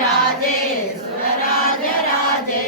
राजे सुरराज राजे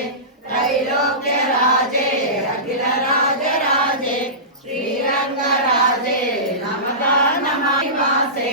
त्रैलोक्य राजे अखिल राज राजे श्रीरंग राजे नमदा नमासे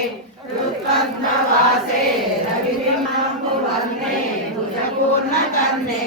रुत्पद्मवासे रविबिंबुवन्ने भुजपूर्ण कर्णे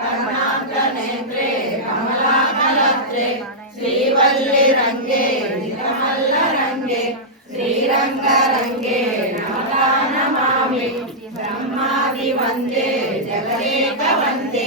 कर्णार्क नेत्रे कमलाकलत्रे श्रीवल्ली रंगे नितमल्ल रंगे श्रीरंग रंगे नमदा नमामि ब्रह्मादि वंदे जगदेक वंदे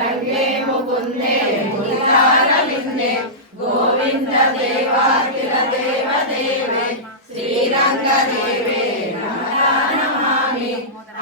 रंगे मुकुंदे मुरारविंदे गोविंद देवाखिल देव देवे श्रीरंग देवे नमदा नमामि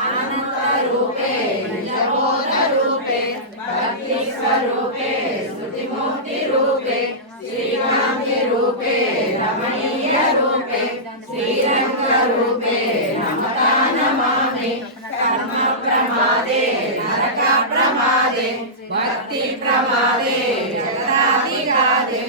अनंत रूपे निजबोध रूपे भक्ति स्वरूपे स्तुतिमूर्ति रूपे श्रीकांति रूपे रमणीय रूपे श्रीरंग रूपे नमदा नमामि कर्म प्रमादे नरक प्रमादे भक्ति प्रमादे जगदादिगादे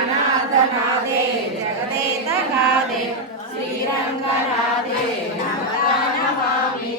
अनाथनादे जगदेतगादे श्रीरंगनादे नमदा नमामि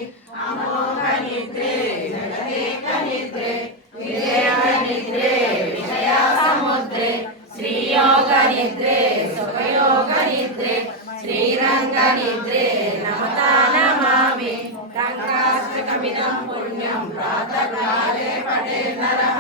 अमोघ निद्रे जगदेक निद्रे विजय निद्रे विषया समुद्रे श्रीयोग निद्रे सुखयोग निद्रे श्रीरंग निद्रे नमदा नमामि गंगाष्टकमिदं पुण्यं प्रातःकाले पठे नरः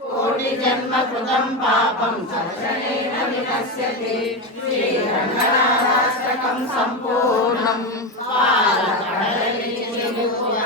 कोटि जन्म कृतं पापं सर्वशनेन विनश्यति श्रीरंगनाथाष्टकं सम्पूर्णं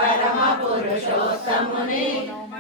परम पुरुषोत्तमुनि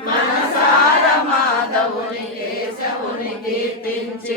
మనసార మాధవుని కేశవుని కీర్తించి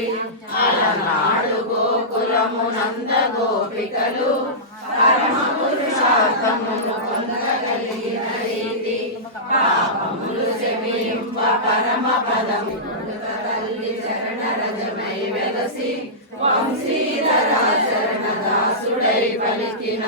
అలనాడు గోకులము నంద గోపికలు పరమ పురుషార్థమును పొందగలిగిన రీతి పాపములు శమింప పరమ పదము తల్లి చరణ రజమై వెలసి వంశీధరా చరణ దాసుడై పలికిన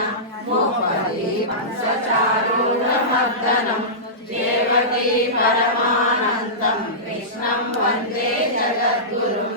మోపది వంశచారుణ మర్దనం देवकी परमानंदं कृष्णं वंदे जगद्गुरुं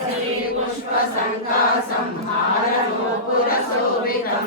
श्री पुष्प संकासं हारनूपुरशोभितं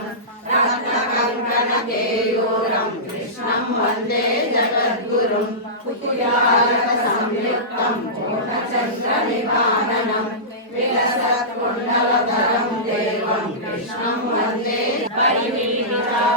रत्नकंकण केयूरं कृष्णं वंदे जगद्गुरुं कुटियारक संयुक्तं पूर्णचंद्र निवारणं विलसत्कुण्डलधरं देवं कृष्णं वंदे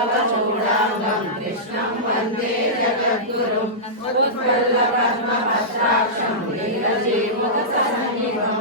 परिवीरावचूडांगं कृष्णं वंदे जगद्गुरुं उत्पल्लपद्मपत्राक्षं नीलजीमुखसन्निभं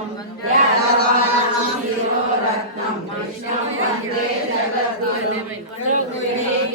यादवानां शिरोरत्नं कृष्णं वंदे जगद्गुरुं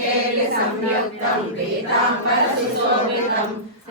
रुक्मिणीकेलिसंयुक्तं पीताम्बरसुशोभितं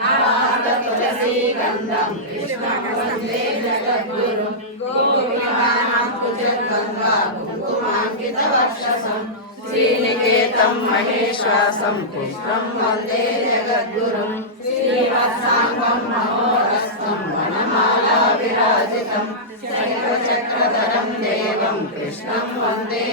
आपादतुलसीगन्धं कृष्णं वंदे जगद्गुरुं गोपिकानां कुजद्गङ्गा कुङ्कुमाङ्कितवक्षसं श्रीनिकेतं महेश्वासं कृष्णं वंदे जगद्गुरुं श्रीवत्साङ्गं महोरस्तं वनमाला विराजितं शङ्खचक्रधरं देवं कृष्णं वंदे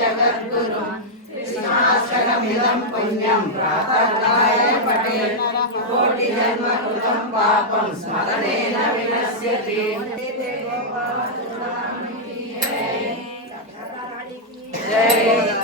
जगद्गुरुं कृष्णाष्टकमिदं पुण्यं प्रातःकाले पठेत् कोटि जन्म कृतं पापं स्मरणेन विनश्यति जय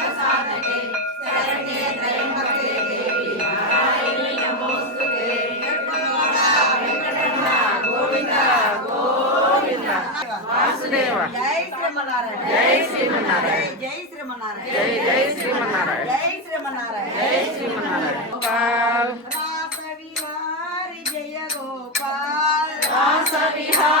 వాసుదేవ జై శ్రీమన్నారాయణ జై శ్రీమన్నారాయణ జై శ్రీమన్నారాయణ జై జై శ్రీమన్నారాయణ జై శ్రీమన్నారాయణ జై శ్రీమన్నారాయణ గోపాల్ రాస విహారి జయ గోపాల్ రాస విహారి